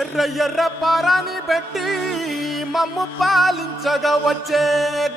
ఎర్ర ఎర్ర పారాని పెట్టి మమ్ము పాలించగా వచ్చే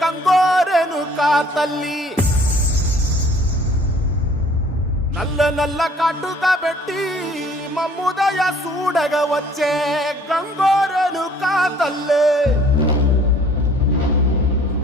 గంగోరెను కా తల్లి, నల్ల నల్ల కాటుగా పెట్టి మమ్ముదయ చూడగా వచ్చే గంగోరెను కా తల్లి,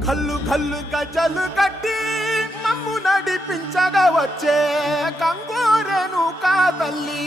కల్లు కల్లు గజలు కట్టి మమ్ము నడిపించగా వచ్చే గంగోరెను కా తల్లి.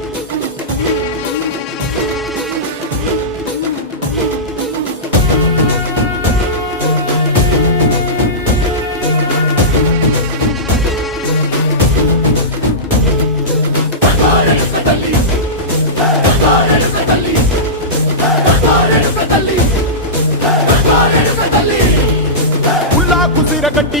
కట్టి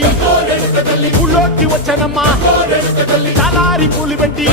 ఊళ్ళోకి వచ్చనమ్మా, చాలారి పూలు పెట్టి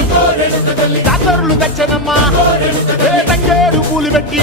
జాతరులు తెచ్చనమ్మా, తంగేరు పూలు పెట్టి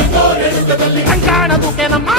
కంకాణ దూకేనమ్మా,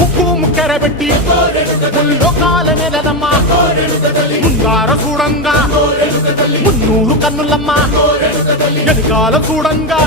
ముక్కు ముక్కెర పెట్టి ముల్లోకాల నెలనమ్మా, ముందార చూడంగా మున్నూరు కన్నులమ్మా, వెనుకాల చూడంగా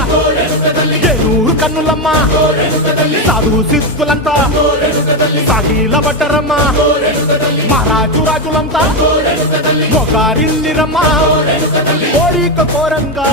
ఏనూరు కన్నులమ్మా, సాధు సిద్ధులంతా సాగిల బట్టరమ్మా, మహారాజు రాజులంతా మొగారిల్లిరమ్మా, కోరిక కోరంగా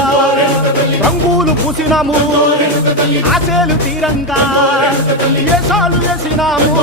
రంగులు పూసినాము, ఆశలు తీరంగా ఏసాలు వేసినాము,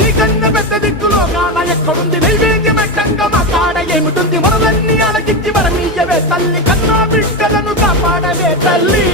నీకన్నా పెద్ద దిక్కులో కాడ ఎక్కడుంది నైవేద్యం ఎట్టంగా మా కాడ ఏమిటుంది, మనలన్నీ అలకించి వరమీయవే తల్లి, కన్నా బిడ్డలను కాపాడవే తల్లి.